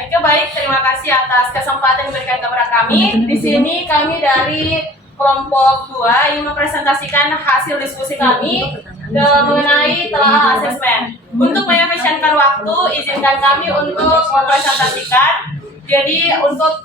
Oke, baik, terima kasih atas kesempatan yang diberikan kepada kami. Di sini kami dari kelompok 2 ingin mempresentasikan hasil diskusi kami mengenai telah asesmen. Untuk mengefisienkan waktu, izinkan kami untuk mempresentasikan. Jadi untuk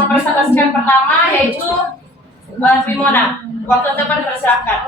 mempresentasikan pertama yaitu Bimona. Waktu tepat dipersilakan.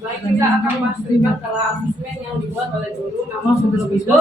Baik, kita akan memastikan telah asesmen yang dibuat oleh guru. Namun sebelum itu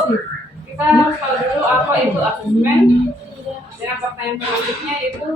kita harus tahu dulu apa itu asesmen. Dan pertanyaan selanjutnya itu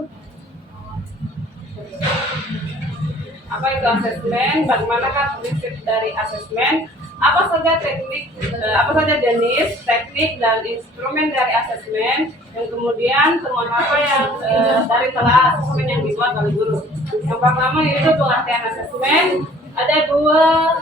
apa itu asesmen, bagaimanakah prinsip dari asesmen, apa saja jenis, teknik dan instrumen dari asesmen, dan kemudian temuan apa yang dari telah asesmen yang dibuat oleh guru. Yang pertama yaitu pelatihan asesmen. Ada dua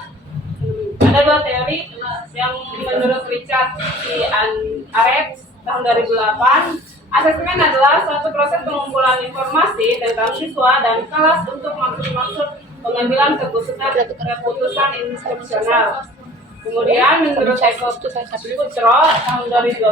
teori yang menurut Richard C. Aretz tahun 2008. Asesmen adalah suatu proses pengumpulan informasi tentang siswa dan kelas untuk maksud pengambilan keputusan instruksional. Kemudian menurut Eko Putro tahun 2012,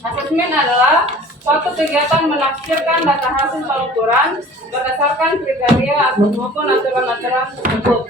asesmen adalah suatu kegiatan menafsirkan data hasil pengukuran berdasarkan kriteria maupun aturan-aturan tersebut.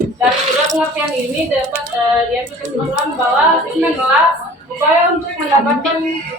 Dari kedua pengertian ini dapat diambil kesimpulan bahwa asesmen adalah upaya untuk mendapatkan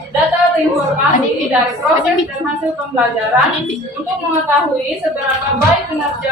data atau informasi dari proses dan hasil pembelajaran untuk mengetahui seberapa baik kinerja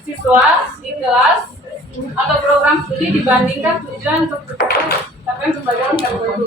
siswa di kelas atau program studi dibandingkan tujuan untuk capaian pembelajaran tertentu.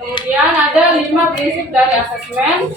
Kemudian ada 5 prinsip dari asesmen.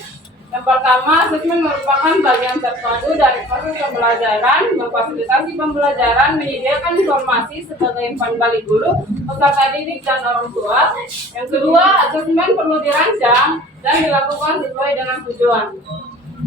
Yang pertama, asesmen merupakan bagian terpadu dari proses pembelajaran, memfasilitasi pembelajaran, menyediakan informasi sebagai umpan balik guru, peserta didik, dan orang tua. Yang kedua, asesmen perlu dirancang dan dilakukan sesuai dengan tujuan.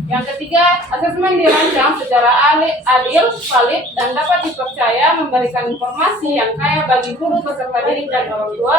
Yang ketiga, asesmen dirancang secara adil, valid, dan dapat dipercaya, memberikan informasi yang kaya bagi guru, peserta didik, dan orang tua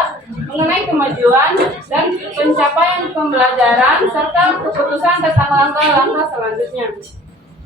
mengenai kemajuan dan pencapaian pembelajaran serta keputusan tentang langkah-langkah selanjutnya.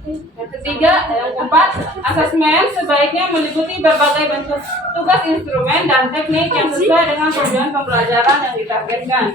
Yang keempat, asesmen sebaiknya meliputi berbagai bentuk tugas, instrumen, dan teknik yang sesuai dengan tujuan pembelajaran yang ditargetkan.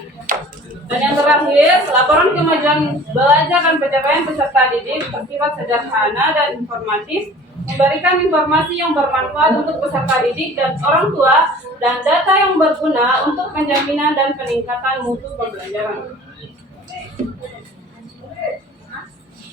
Dan yang terakhir, laporan kemajuan belajar dan pencapaian peserta didik bersifat sederhana dan informatif, memberikan informasi yang bermanfaat untuk peserta didik dan orang tua, dan data yang berguna untuk penjaminan dan peningkatan mutu pembelajaran.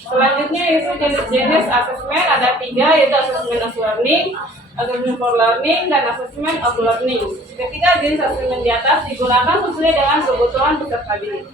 Selanjutnya yaitu jenis asesmen, ada 3, yaitu asesmen of learning, asesmen for learning, dan asesmen of learning. Ketiga jenis asesmen di atas digunakan sesuai dengan kebutuhan peserta didik.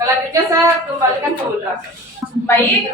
Selanjutnya saya kembalikan ke Udra. Baik,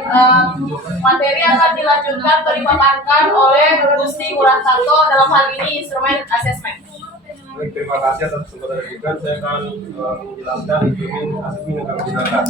materi akan dilanjutkan atau dipaparkan oleh Gusti Wurasanto dalam hal ini instrumen asesmen. Baik, terima kasih atas kesempatan yang diberikan. Saya akan menjelaskan instrumen asesmen yang kami gunakan.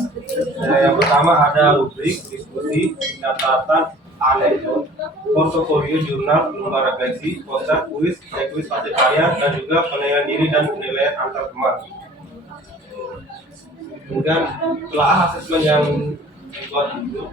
Yang pertama ada rubrik, diskusi, catatan, anekdot, portofolio, jurnal, lembar refleksi, poster, kuis, checklist hasil karya, dan juga penilaian diri dan penilaian antar teman. Kemudian telah asesmen yang dibuat itu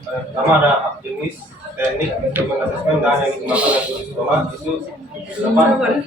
pertama ada jenis, teknik, instrumen asesmen, dan yang digunakan oleh guru sekolah itu dapat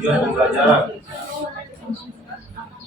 tujuan pembelajaran.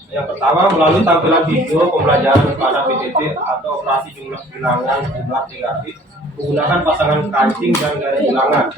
Yang pertama, melalui tampilan video pembelajaran pada PJJ atau operasi jumlah bilangan jumlah negatif menggunakan pasangan kancing dan garis bilangan.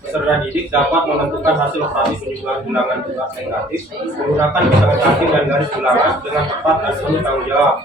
Peserta didik dapat menentukan hasil operasi penjumlahan bilangan jumlah negatif menggunakan pasangan kancing dan garis bilangan dengan tepat dan penuh tanggung jawab.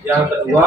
Yang kedua,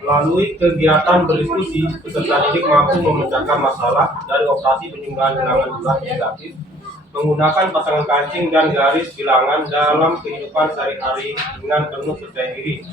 melalui kegiatan berdiskusi, peserta didik mampu memecahkan masalah dari operasi penjumlahan bilangan jumlah negatif menggunakan pasangan kancing dan garis bilangan dalam kehidupan sehari-hari dengan penuh percaya diri.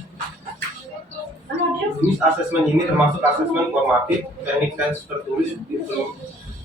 Jenis asesmen ini termasuk asesmen formatif, teknik tes tertulis,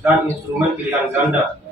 dan instrumen pilihan ganda.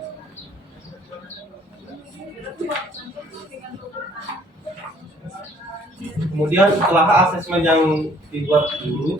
Kemudian setelah asesmen yang dibuat dulu,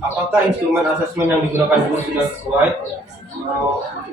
apakah instrumen asesmen yang digunakan guru sudah sesuai?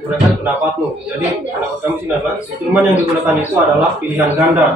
Uraikan pendapatmu. Jadi pendapat kami sini adalah instrumen yang digunakan itu adalah pilihan ganda.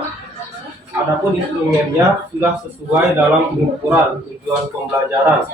Adapun instrumennya sudah sesuai dalam pengukuran tujuan pembelajaran.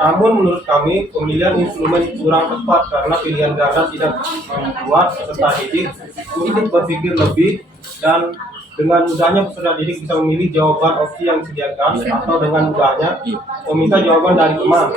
Namun menurut kami pemilihan instrumen kurang tepat karena pilihan ganda tidak membuat peserta didik untuk berpikir lebih dan dengan mudahnya peserta didik bisa memilih jawaban opsi yang disediakan atau dengan mudahnya meminta jawaban dari teman.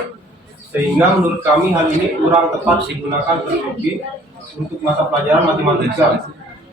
Sehingga menurut kami hal ini kurang tepat digunakan terlebih untuk mata pelajaran matematika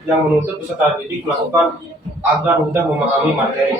yang menuntut peserta didik melakukan agar mudah memahami materi.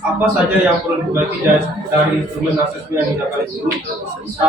Apa saja yang perlu diperbaiki dari instrumen asesmen yang digunakan guru?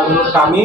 Menurut kami,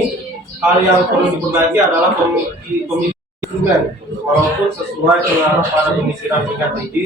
hal yang perlu diperbaiki adalah pemilihan instrumen, walaupun sesuai mengarah pada penyisiran tingkat tinggi,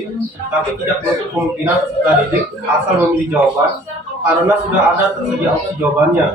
tapi tidak menutup kemungkinan peserta didik asal memilih jawaban karena sudah ada tersedia opsi jawabannya.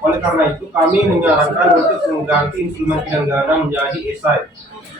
Oleh karena itu, kami menyarankan untuk mengganti instrumen pilihan ganda menjadi esai.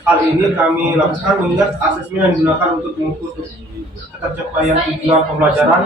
Hal ini kami lakukan mengingat asesmen yang digunakan untuk mengukur ketercapaian tujuan pembelajaran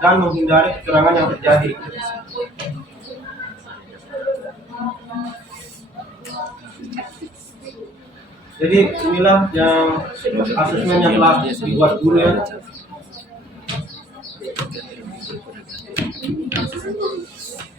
dan menghindari kecurangan yang terjadi. Jadi inilah yang asesmen yang telah dibuat guru ya.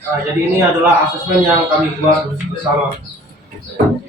Nah, jadi ini adalah asesmen yang kami buat bersama.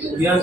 Kemudian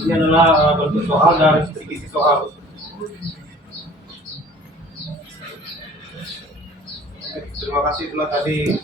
ini adalah bentuk soal dan kisi-kisi soal. Terima kasih telah tadi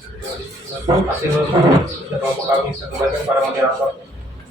hasil kelompok kami saya kembalikan para moderator.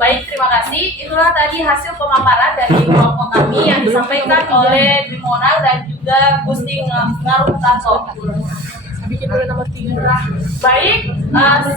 Baik, terima kasih. Itulah tadi hasil pemaparan dari kelompok kami yang disampaikan oleh Dwi Monal dan juga Gusti Ngarutanto. Baik,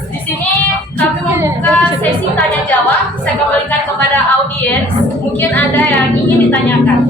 di sini kami membuka sesi tanya jawab. Saya kembalikan kepada audiens. Mungkin ada yang ingin ditanyakan.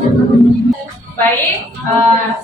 Baik,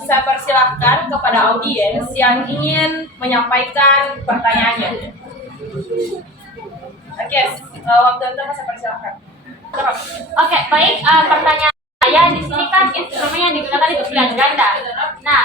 saya persilahkan kepada audiens yang ingin menyampaikan pertanyaannya. Oke, waktu itu saya persilahkan. Oke, baik. Pertanyaan saya di sini kan instrumen yang digunakan itu pilihan ganda. Nah,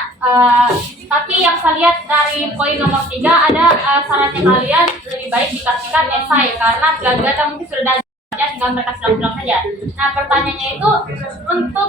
tapi yang saya lihat dari poin nomor 3 ada sarannya kalian lebih baik dikasihkan esai karena pilihan ganda mungkin sudah ada tinggal mereka sedang bilang saja. Nah, pertanyaannya itu untuk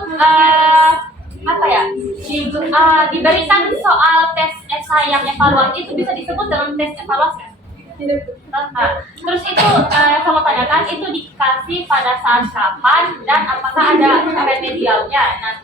diberikan soal tes esai yang evaluasi itu bisa disebut dalam tes evaluasi. Nah, terus itu saya mau tanyakan itu dikasih pada saat kapan dan apakah ada remedialnya? Nah,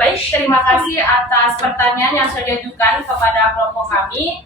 baik, terima kasih atas pertanyaan yang sudah diajukan kepada kelompok kami.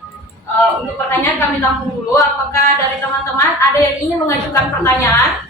Untuk pertanyaan kami tampung dulu. Apakah dari teman-teman ada yang ingin mengajukan pertanyaan?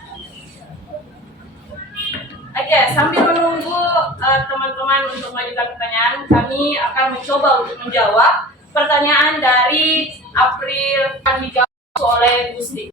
Oke, sambil menunggu teman-teman untuk mengajukan pertanyaan, kami akan mencoba untuk menjawab pertanyaan dari April yang dijawab oleh Gusti.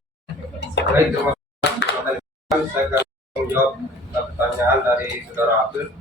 Baik, terima kasih. Saya akan menjawab pertanyaan dari saudara April.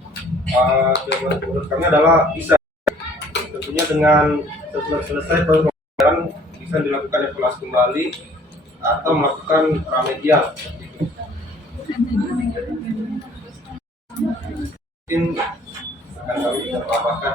Jawaban menurut kami adalah bisa. Tentunya dengan selesai pembelajaran bisa dilakukan evaluasi kembali atau melakukan remedial. Mungkin akan kami bisa tambahkan.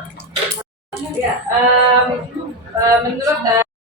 Ya, menurut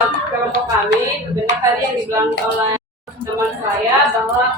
kelompok kami, benar tadi yang dibilang oleh teman saya bahwa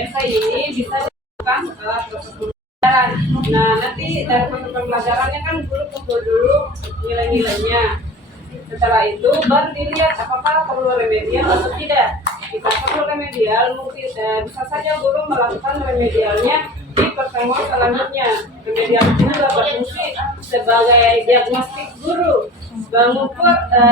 esai ini bisa dilakukan setelah proses pembelajaran. Nah, nanti dari proses pembelajarannya kan guru kumpul dulu nilai-nilainya. Setelah itu baru dilihat apakah perlu remedial atau tidak. Jika perlu remedial, mungkin bisa saja guru melakukan remedialnya di pertemuan selanjutnya. Remedial itu berfungsi sebagai diagnostik guru, mengukur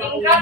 tingkat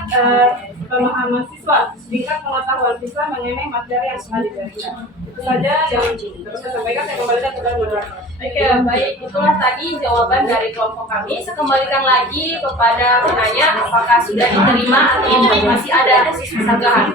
pemahaman siswa, tingkat pengetahuan siswa mengenai materi yang telah diberikan. Itu saja yang terus saya sampaikan. Saya kembalikan kepada moderator. Oke, baik. Itulah tadi jawaban dari kelompok kami. Saya kembalikan lagi kepada penanya apakah sudah diterima atau masih ada sisa sanggahan.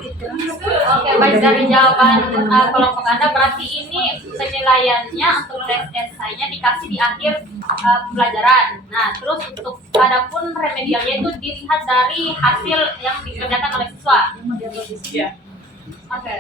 Oke, baik dari jawaban kelompok Anda berarti ini penilaiannya untuk tes esainya dikasih di akhir pembelajaran. Nah, terus untuk adapun remedialnya itu dilihat dari hasil yang dikerjakan oleh siswa. Ya. Oke,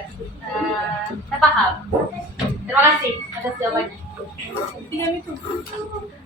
saya paham. Terima kasih atas jawabannya.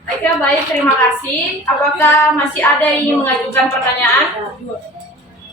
Oke, baik, terima kasih. Apakah masih ada yang mengajukan pertanyaan?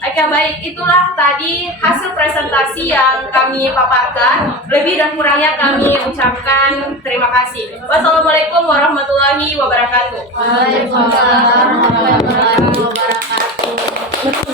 Oke, baik, itulah tadi hasil presentasi yang kami paparkan. Lebih dan kurangnya kami ucapkan terima kasih. Wassalamualaikum warahmatullahi wabarakatuh. Waalaikumsalam warahmatullahi wabarakatuh.